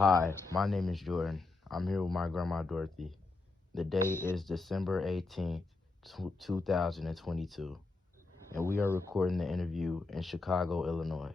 Hi, my name is Jordyn. I'm here with my grandma Dorothy. The day is December 18th, 2022, and we are recording the interview in Chicago, Illinois.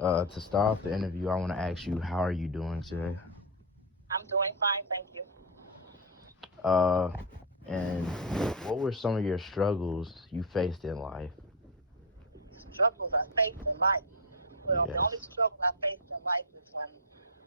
To start off the interview, I want to ask you, how are you doing today? I'm doing fine, thank you. Uh, and what were some of your struggles you faced in life? Struggles I faced in life. Well, the only Yes. struggle I faced in life is when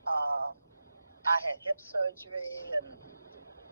uh, I had hip surgery and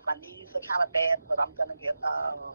my knees are kind of bad, but I'm going to get um,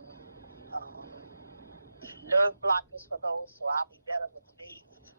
nerve blockers for those, so I'll be better with the knees.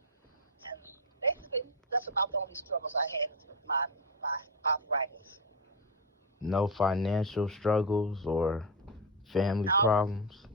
And basically, that's about the only struggles I had with my arthritis. No financial struggles or family No, problems?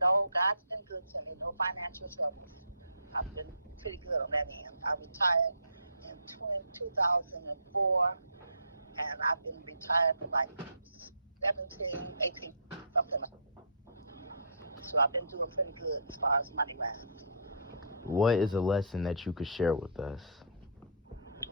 no, God's been good to me. No financial troubles. I've been pretty good on that end. I retired in 2004, and I've been retired for like 17, 18, something like that. So I've been doing pretty good as far as money wise. What is a lesson that you could share with us?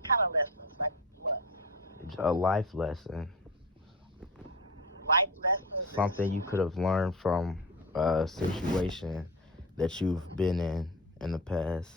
Kind of lessons, like what? A life lesson. Life lessons Something is you could have learned from a situation that you've been in the past.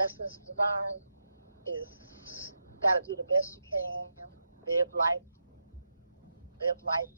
lessons to learn is gotta do the best you can, live life, live life,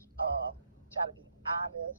try to be honest,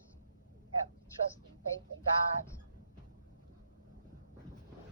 have trust and faith in God,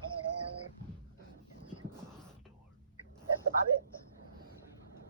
and that's about it.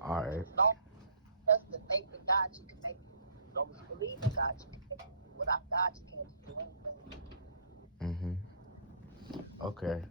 All right. As long as trust and faith in God, you can make it. As long as you believe in God, you can make it. Without God, you can't do anything. Mm-hmm. Okay.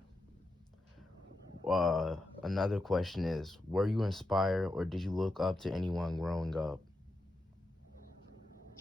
Another question is, were you inspired or did you look up to anyone growing up?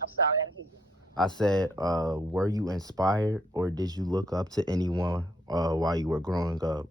I'm sorry, I didn't hear you. I said, were you inspired or did you look up to anyone while you were growing up?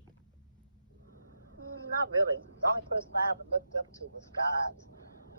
Not really. The only person I ever looked up to was God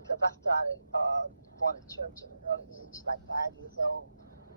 because I started going to church at an early age, like 5 years old.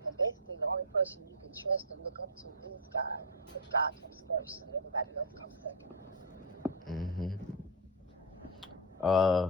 And basically, the only person you can trust and look up to is God. Because God comes first and everybody else comes second. Mm-hmm. Uh,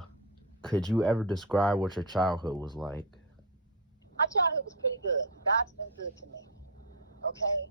could you ever describe what your childhood was like? My childhood was pretty good. God's been good to me. Okay.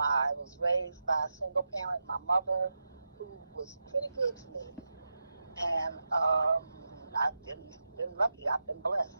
I was raised by a single parent, my mother, who was pretty good to me. And I've been lucky. I've been blessed.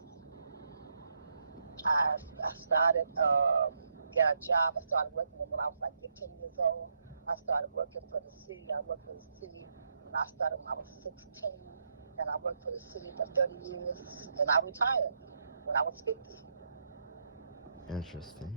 I started, got a job. I started working when I was like 15 years old. I started working for the city. I worked for the city when I started when I was 16. And I worked for the city for 30 years. And I retired when I was 50. Interesting.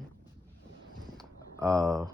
Uh,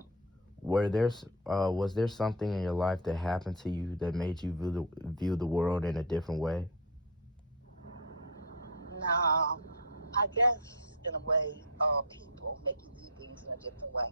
was there something in your life that happened to you that made you view the world in a different way? Now, I guess in a way, people make you do things in a different way.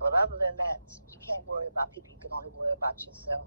But other than that, you can't worry about people. You can only worry about yourself.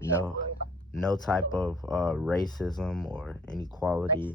You can't No, worry about no type people. of racism or inequality.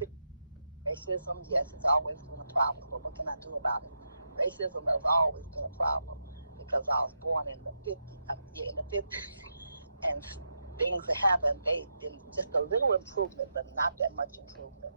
Racism, racism, yes, it's always been a problem. But what can I do about it? Racism has always been a problem because I was born in the 50s, yeah, in the 50s, and things that happened, they did just a little improvement, but not that much improvement.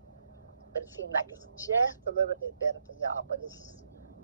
But it seemed like it's just a little bit better for y'all, but it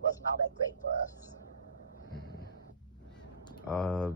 wasn't all that great for us.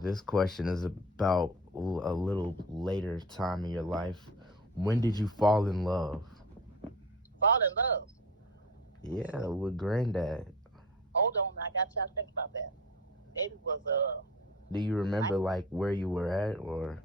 This question is about a little later time in your life. When did you fall in love? Fall in love. Yeah, with granddad. Hold on, I got y'all to think about that. Maybe it was Do you remember night. like where you were at or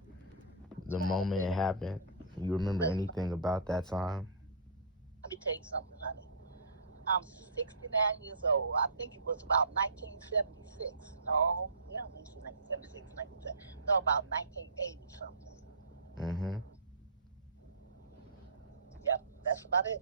the moment it happened? You remember anything about that time? Let me tell you something, honey. I'm 69 years old. I think it was about 1976. No, yeah, 1976, 1970. No, about 1980 something. Mm-hmm. Yep, that's about it.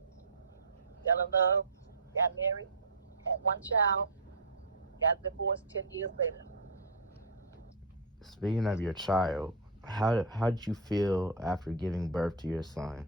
Fell in love, got married, had one child, got divorced 10 years later. Speaking of your child, how did you feel after giving birth to your son?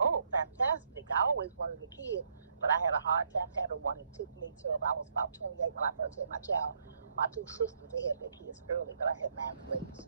Oh, fantastic. I always wanted a kid. But I had a hard time having one. It took me till I was about 28 when I first had my child. My two sisters, they had their kids early, but I had mine late.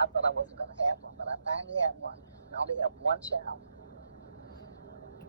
I thought I wasn't going to have one, but I finally had one. And I only have one child.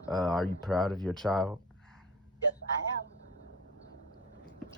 Are you proud of your child? Yes, I am.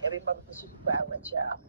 Every mother should be proud of their child.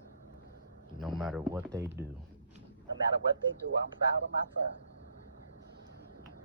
No matter what they do. No matter what they do, I'm proud of my son.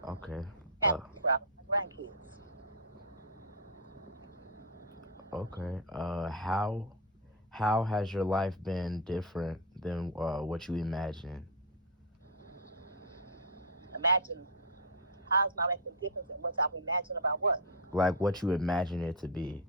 Okay. And Uh, I'm proud of my grandkids. okay. How has your life been different than what you imagined? Imagine how's my life been different than what I've imagined about what? Like what you imagine it to be.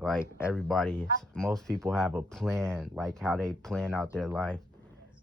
Like everybody, I, most people have a plan, like how they plan out their life.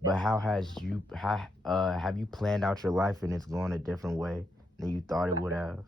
But yes, how have you planned out your life and it's going a different way than you thought it would have?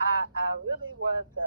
I really wanted to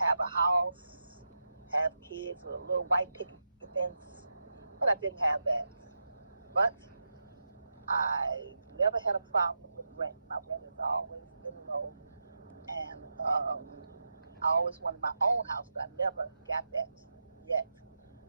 have a house, have kids with a little white picket fence, but I didn't have that. But I never had a problem with rent. My rent has always been low, and I always wanted my own house, but I never got that yet.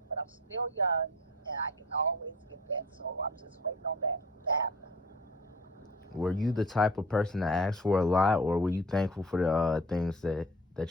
But I'm still young, and I can always get that. So I'm just waiting on that to happen. Were you the type of person that asked for a lot, or were you thankful for the things that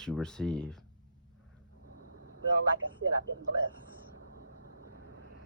you received? Well, like I said, I've been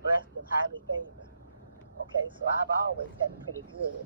blessed and highly favored. Okay, so I've always had it pretty good.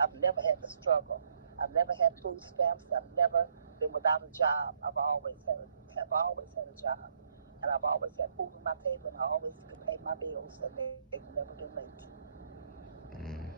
I've never had to struggle. I've never had food stamps. I've never been without a job. Have always had a job, and I've always had food on my table, and I always could pay my bills, and they've never been late. Mm.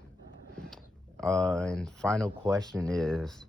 And final question is,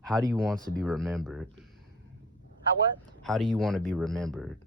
how do you want to be remembered? How what? How do you want to be remembered?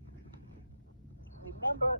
Remember?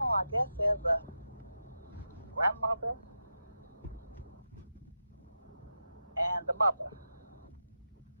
Oh, I guess as a grandmother and a mother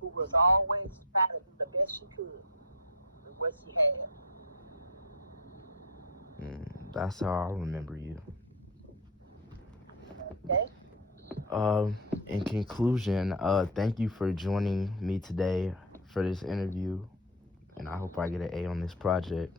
who was always trying to do the best she could with what she had. Mm, that's how I'll remember you. Okay. In conclusion, thank you for joining me today for this interview, and I hope I get an A on this project.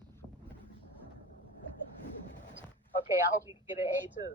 Okay. I hope you get an A too.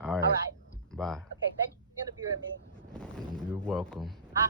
All All right, right. bye. Okay. Thank you for interviewing me. You're welcome. Bye.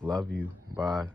Love you. Bye.